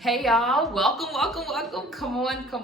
Hey y'all, welcome. Come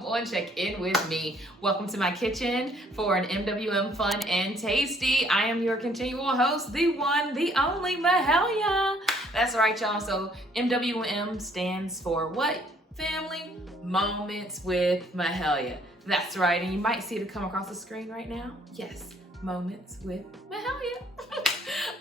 on, check in with me. Welcome to my kitchen for an MWM Fun and Tasty. I am your continual host, the one, the only Mahalia. That's right, y'all. So MWM stands for what, family? Moments with Mahalia. That's right, and you might see it come across the screen right now. Yes, Moments with Mahalia.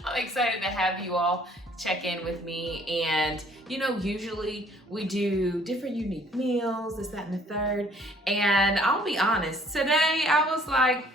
I'm excited to have you all check in with me. And usually we do different unique meals, this, that, and the third. And I'll be honest, today I was like,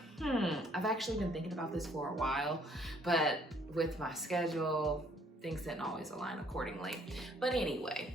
I've actually been thinking about this for a while, but with my schedule, things didn't always align accordingly. But anyway,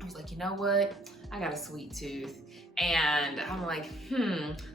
I was like, you know what? I got a sweet tooth. And I'm like,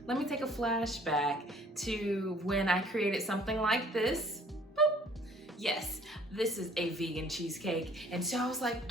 let me take a flashback to when I created something like this. Boop. Yes, this is a vegan cheesecake. And so I was like,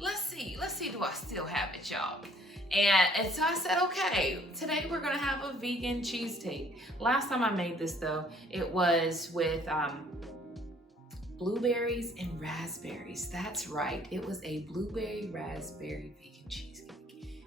let's see, do I still have it, y'all? And so I said, okay, today we're gonna have a vegan cheesecake. Last time I made this though, it was with blueberries and raspberries. That's right, it was a blueberry raspberry vegan cheesecake.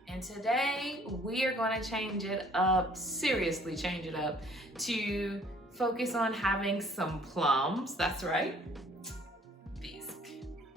And today we are gonna change it up, seriously change it up, to focus on having some plums. That's right, these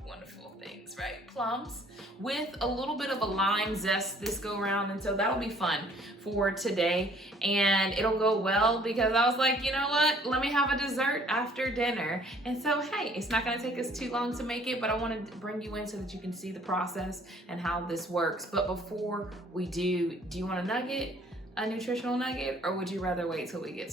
wonderful things, right? Plums with a little bit of a lime zest this go around. And so that'll be fun for today. And it'll go well because I was like, you know what? Let me have a dessert after dinner. And so, hey, it's not gonna take us too long to make it, but I wanna bring you in so that you can see the process and how this works. But before we do you want a nugget, a nutritional nugget, or would you rather wait till we get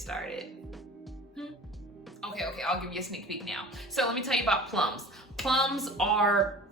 started? Okay, I'll give you a sneak peek now. So let me tell you about plums. Plums are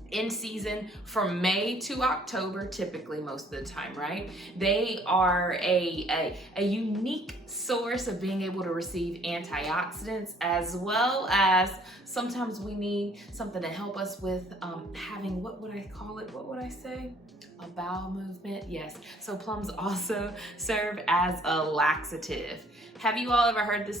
in season from May to October, typically most of the time, right? They are a unique source of being able to receive antioxidants, as well as sometimes we need something to help us with having, what would I call it? What would I say? A bowel movement, yes. So plums also serve as a laxative. Have you all ever heard this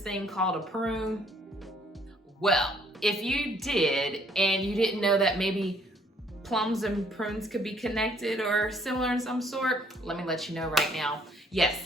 thing called a prune? Well, if you did and you didn't know that maybe plums and prunes could be connected or similar in some sort, let me let you know right now. Yes,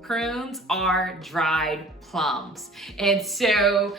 prunes are dried plums. And so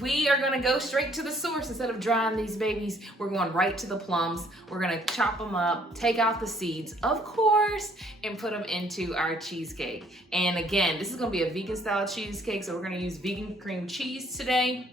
we are gonna go straight to the source. Instead of drying these babies, we're going right to the plums. We're gonna chop them up, take out the seeds, of course, and put them into our cheesecake. And again, this is gonna be a vegan style cheesecake, so we're gonna use vegan cream cheese today.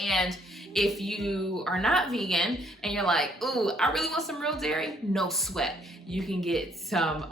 And if you are not vegan and you're like, ooh, I really want some real dairy, no sweat. You can get some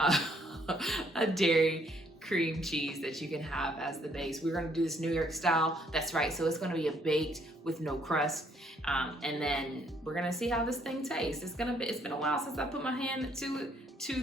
a dairy cream cheese that you can have as the base. We're gonna do this New York style. That's right, so it's gonna be a baked with no crust. And then we're gonna see how this thing tastes. It's been a while since I put my hand to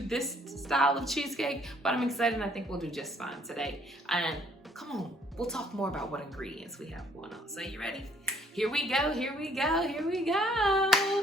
this style of cheesecake, but I'm excited and I think we'll do just fine today. And come on, we'll talk more about what ingredients we have going on. So you ready? Here we go.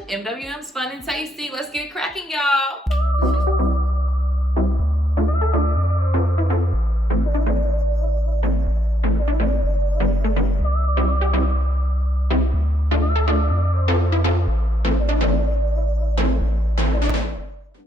MWM's Fun and Tasty. Let's get it cracking, y'all.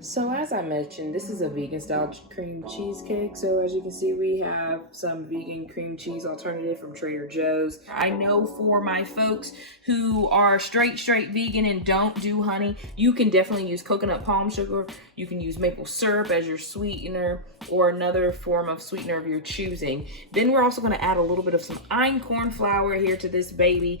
So as I mentioned, this is a vegan style cream cheesecake. So as you can see, we have some vegan cream cheese alternative from Trader Joe's. I know for my folks who are straight vegan and don't do honey, you can definitely use coconut palm sugar. You can use maple syrup as your sweetener or another form of sweetener of your choosing. Then we're also gonna add a little bit of some einkorn flour here to this baby.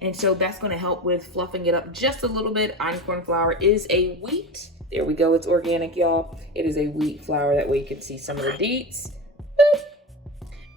And so that's gonna help with fluffing it up just a little bit. Einkorn flour is a wheat. There we go, it's organic, y'all. It is a wheat flour, that way you can see some of the deets. Boop.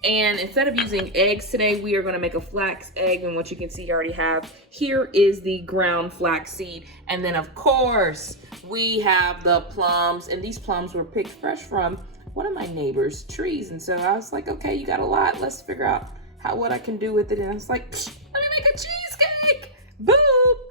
And instead of using eggs today, we are gonna make a flax egg, and what you can see I already have here is the ground flax seed. And then of course, we have the plums, and these plums were picked fresh from one of my neighbor's trees. And so I was like, okay, you got a lot, let's figure out what I can do with it. And I was like, let me make a cheesecake, boom.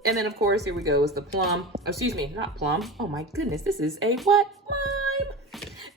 And then of course, here we go, is the plum. Excuse me, not plum. Oh my goodness, this is a what? Lime.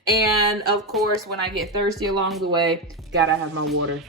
And of course, when I get thirsty along the way, gotta have my water.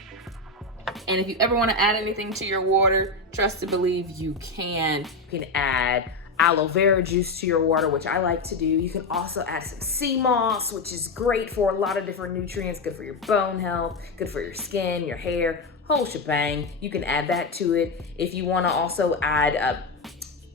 And if you ever wanna add anything to your water, trust to believe you can. You can add aloe vera juice to your water, which I like to do. You can also add some sea moss, which is great for a lot of different nutrients, good for your bone health, good for your skin, your hair, whole shebang. You can add that to it. If you wanna also add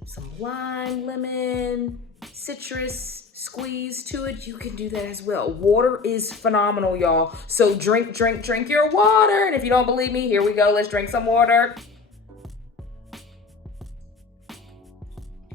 some lime, lemon, citrus squeeze to it, you can do that as well. Water is phenomenal, y'all. So drink your water. And if you don't believe me, here we go. Let's drink some water.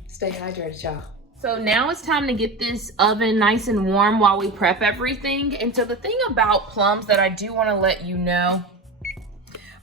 Stay hydrated, y'all. So now it's time to get this oven nice and warm while we prep everything. And so the thing about plums that I do want to let you know,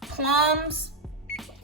plums,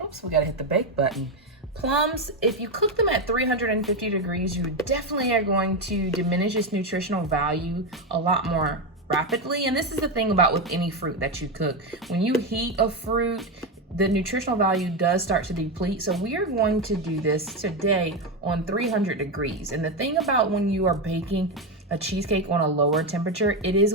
oops, we gotta hit the bake button. Plums, if you cook them at 350 degrees, you definitely are going to diminish its nutritional value a lot more rapidly. And this is the thing about with any fruit that you cook. When you heat a fruit, the nutritional value does start to deplete. So we are going to do this today on 300 degrees. And the thing about when you are baking a cheesecake on a lower temperature, it is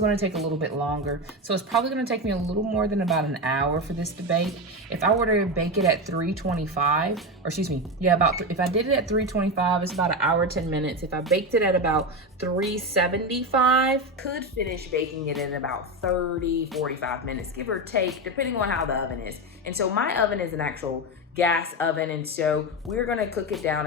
going to take a little bit longer. So it's probably going to take me a little more than about an hour for this to bake. If I were to bake it at 325, or excuse me, yeah, if I did it at 325, it's about an hour, 10 minutes. If I baked it at about 375, could finish baking it in about 30, 45 minutes, give or take, depending on how the oven is. And so my oven is an actual gas oven, and so we're gonna cook it down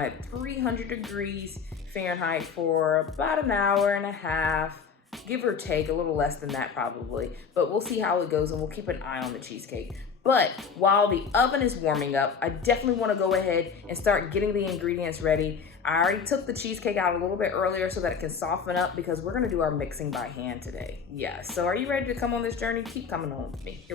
at 300 degrees Fahrenheit for about an hour and a half, give or take, a little less than that probably, but we'll see how it goes and we'll keep an eye on the cheesecake. But while the oven is warming up, I definitely want to go ahead and start getting the ingredients ready. I already took the cheesecake out a little bit earlier so that it can soften up because we're gonna do our mixing by hand today. Yeah, so are you ready to come on this journey? Keep coming on with me. Here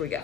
we go.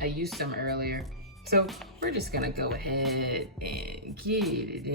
I used some earlier. So we're just gonna go ahead and get it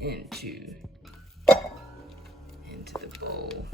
into the bowl.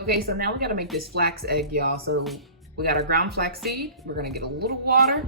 Okay, so now we gotta make this flax egg, y'all. So we got our ground flax seed. We're gonna get a little water.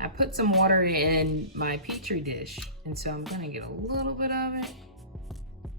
I put some water in my Petri dish, and so I'm gonna get a little bit of it.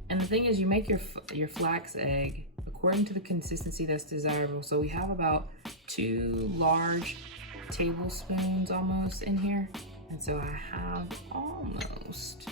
And the thing is, you make your flax egg according to the consistency that's desirable. So we have about 2 large tablespoons almost in here. And so I have almost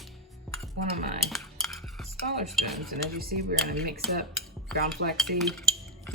one of my smaller spoons. And as you see, we're gonna mix up ground flax seed,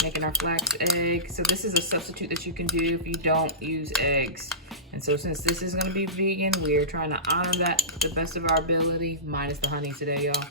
making our flax egg. So this is a substitute that you can do if you don't use eggs. And so since this is gonna be vegan, we are trying to honor that to the best of our ability, minus the honey today, y'all.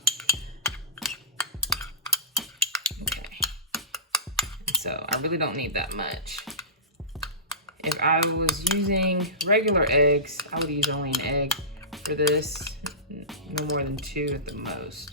Okay. So I really don't need that much. If I was using regular eggs, I would use only an egg for this, no more than 2 at the most.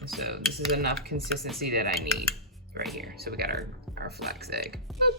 And so this is enough consistency that I need right here. So we got our flax egg. Boop.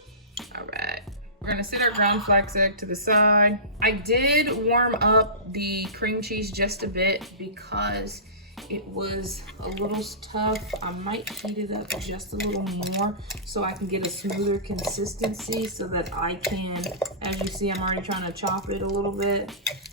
All right. We're gonna set our ground flax egg to the side. I did warm up the cream cheese just a bit because it was a little tough. I might heat it up just a little more so I can get a smoother consistency so that I can, as you see, I'm already trying to chop it a little bit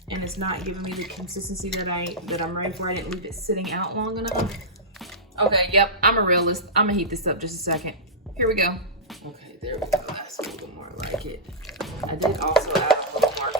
and it's not giving me the consistency that I'm ready for. I didn't leave it sitting out long enough. Okay, yep, I'm a realist. I'm gonna heat this up just a second. Here we go. Okay, there we go. That's a little more like it. I did also add a little more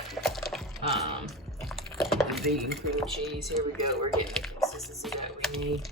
the vegan cream cheese. Here we go. We're getting the consistency that we need.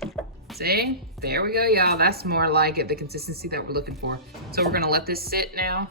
See? There we go, y'all. That's more like it, the consistency that we're looking for. So we're gonna let this sit now,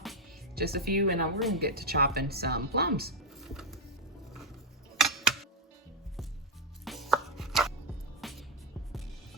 just a few, and we're gonna get to chopping some plums.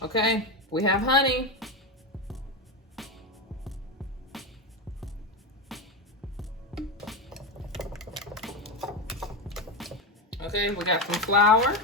Okay, we have honey. Okay, we got some flour,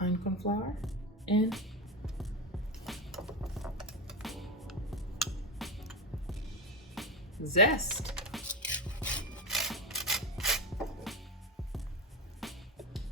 uncooked flour, and zest.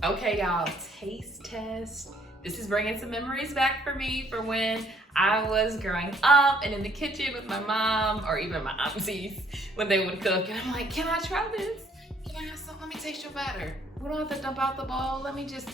Okay, y'all, taste test. This is bringing some memories back for me for when I was growing up and in the kitchen with my mom or even my aunties when they would cook. And I'm like, can I try this? Can I have some? Let me taste your batter. We don't have to dump out the bowl. Let me just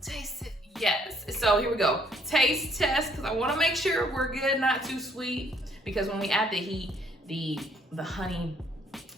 taste it. Yes. So here we go. Taste test, because I want to make sure we're good, not too sweet. Because when we add the heat, the honey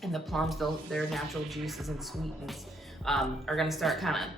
And the plums, their natural juices and sweetness are gonna start kind of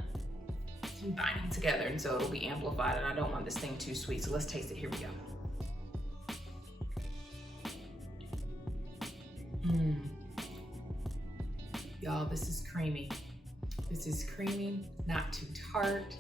combining together, and so it'll be amplified, and I don't want this thing too sweet. So let's taste it. Here we go. Y'all, this is creamy. This is creamy, not too tart.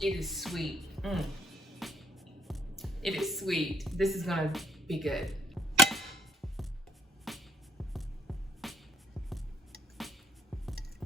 It is sweet. It is sweet. This is gonna be good.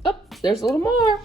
Oh, there's a little more.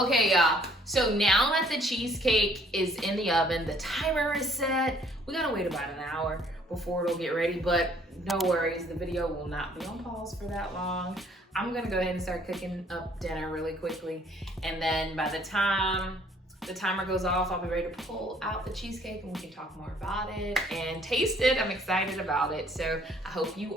Okay, y'all, so now that the cheesecake is in the oven, the timer is set. We gotta wait about an hour before it'll get ready, but no worries, the video will not be on pause for that long. I'm gonna go ahead and start cooking up dinner really quickly, and then by the time the timer goes off, I'll be ready to pull out the cheesecake and we can talk more about it and taste it. I'm excited about it, so I hope you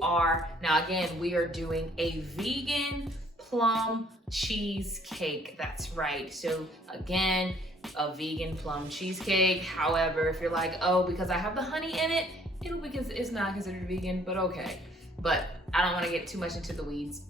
are. Now again, we are doing a vegan plum cheesecake. That's right. So again, a vegan plum cheesecake. However, if you're like, oh, because I have the honey in it, it's not considered vegan, but okay. But I don't want to get too much into the weeds.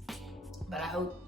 But I hope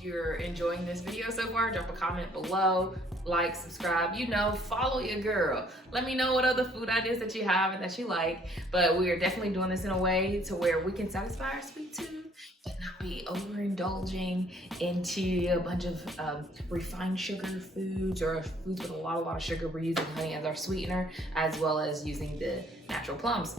you're enjoying this video so far. Drop a comment below, like, subscribe, follow your girl. Let me know what other food ideas that you have and that you like. But we are definitely doing this in a way to where we can satisfy our sweet tooth, but not be overindulging into a bunch of refined sugar foods or foods with a lot of sugar. We're using honey as our sweetener, as well as using the natural plums.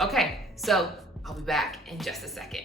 Okay, so I'll be back in just a second.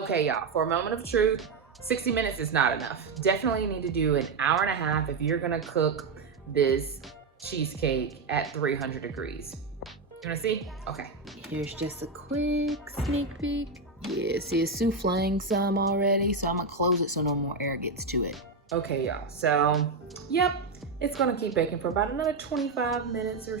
Okay, y'all, for a moment of truth, 60 minutes is not enough. Definitely need to do an hour and a half if you're gonna cook this cheesecake at 300 degrees. You wanna see? Okay. Here's just a quick sneak peek. Yeah, see it's souffling some already, so I'm gonna close it so no more air gets to it. Okay, y'all, so, yep, it's gonna keep baking for about another 25 minutes or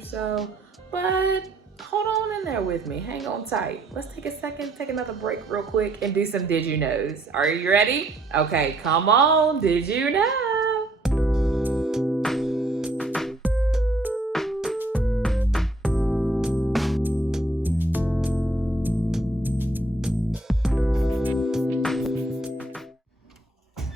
so, but hold on in there with me. Hang on tight. Let's take a second, take another break real quick and do some Did You Knows. Are you ready? Okay, come on. Did you know?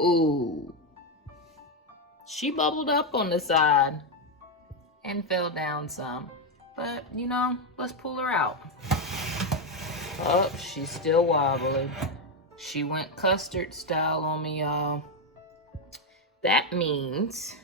Ooh. She bubbled up on the side and fell down some. But, let's pull her out. Oh, she's still wobbly. She went custard style on me, y'all. That means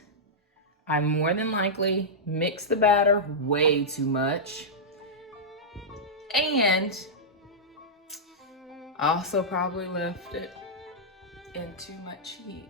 I more than likely mixed the batter way too much. And I also probably left it in too much heat.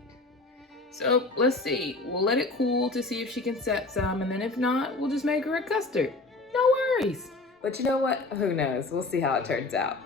So let's see. We'll let it cool to see if she can set some, and then if not, we'll just make her a custard. No worries. But you know what? Who knows? We'll see how it turns out.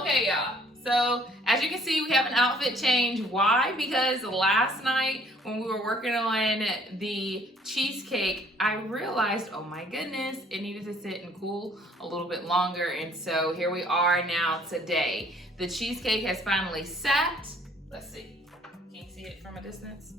Okay, y'all. So as you can see, we have an outfit change. Why? Because last night when we were working on the cheesecake, I realized, oh my goodness, it needed to sit and cool a little bit longer. And so here we are now today. The cheesecake has finally sat. Let's see. Can you see it from a distance?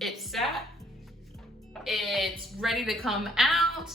It's sat. It's ready to come out.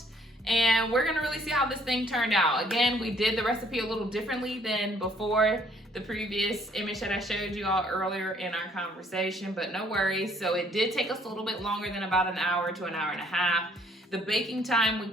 And we're gonna really see how this thing turned out. Again, we did the recipe a little differently than before the previous image that I showed you all earlier in our conversation, but no worries. So it did take us a little bit longer than about an hour to an hour and a half. The baking time, we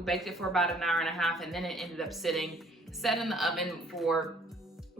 baked it for about an hour and a half, and then it ended up set in the oven for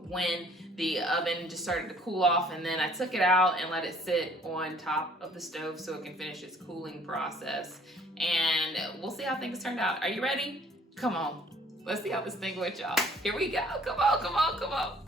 when the oven just started to cool off, and then I took it out and let it sit on top of the stove so it can finish its cooling process. And we'll see how things turned out. Are you ready? Come on. Let's see how this thing went, y'all. Here we go. Come on, come on, come on.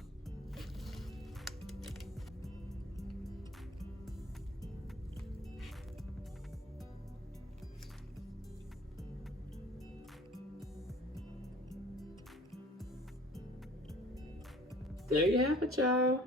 There you have it, y'all.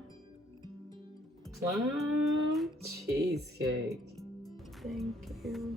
Plum cheesecake. Thank you.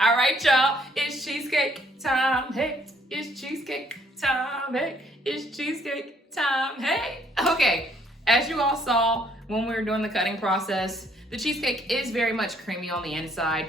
All right, y'all. It's cheesecake time. Hey, it's cheesecake time. Hey, it's cheesecake time. Hey. Okay. As you all saw when we were doing the cutting process, the cheesecake is very much creamy on the inside.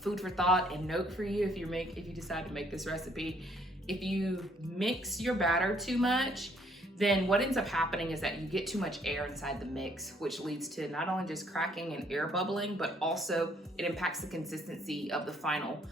Food for thought and note for you if you decide to make this recipe. If you mix your batter too much, then what ends up happening is that you get too much air inside the mix, which leads to not only just cracking and air bubbling, but also it impacts the consistency of the final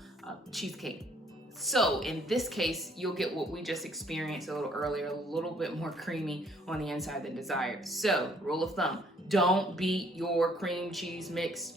cheesecake. So in this case, you'll get what we just experienced a little earlier, a little bit more creamy on the inside than desired. So rule of thumb, don't beat your cream cheese mix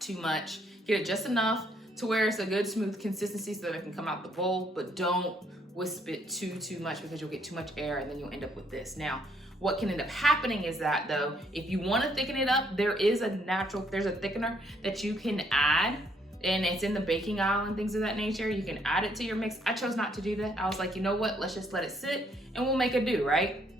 too much. Get it just enough to where it's a good smooth consistency so that it can come out the bowl, but don't wisp it too much because you'll get too much air and then you'll end up with this. Now, what can end up happening is that though, if you want to thicken it up, there's a thickener that you can add, and it's in the baking aisle and things of that nature. You can add it to your mix. I chose not to do that. I was like, you know what? Let's just let it sit and we'll make a do, right?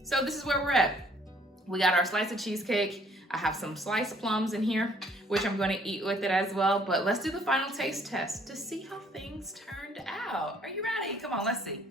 So this is where we're at. We got our slice of cheesecake. I have some sliced plums in here, which I'm gonna eat with it as well. But let's do the final taste test to see how things turned out. Are you ready? Come on, let's see.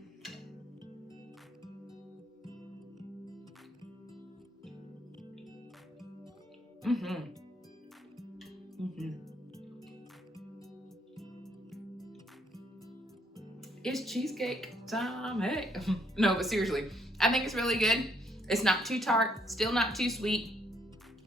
It's cheesecake time, hey. No, but seriously, I think it's really good. It's not too tart, still not too sweet.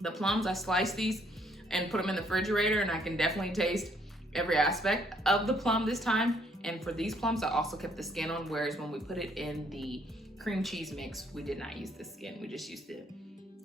The plums, I sliced these and put them in the refrigerator, and I can definitely taste every aspect of the plum this time. And for these plums, I also kept the skin on, whereas when we put it in the cream cheese mix, we did not use the skin. We just used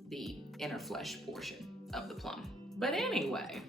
the inner flesh portion of the plum. But anyway,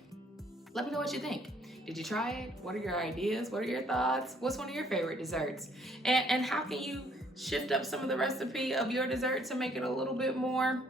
let me know what you think. Did you try it? What are your ideas? What are your thoughts? What's one of your favorite desserts? And how can you shift up some of the recipe of your dessert to make it a little bit more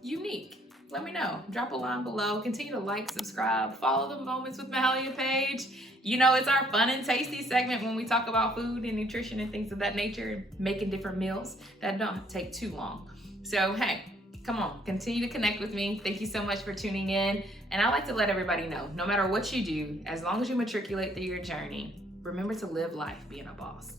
unique? Let me know. Drop a line below. Continue to like, subscribe, follow the Moments with Mahalia page. You know, it's our fun and tasty segment when we talk about food and nutrition and things of that nature, making different meals that don't take too long. So, hey, come on, continue to connect with me. Thank you so much for tuning in. And I like to let everybody know, no matter what you do, as long as you matriculate through your journey, remember to live life being a boss.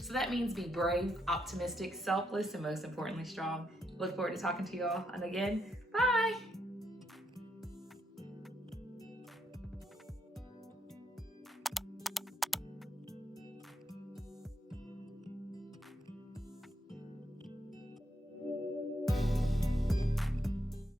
So that means be brave, optimistic, selfless, and most importantly, strong. Look forward to talking to you all. And again, bye.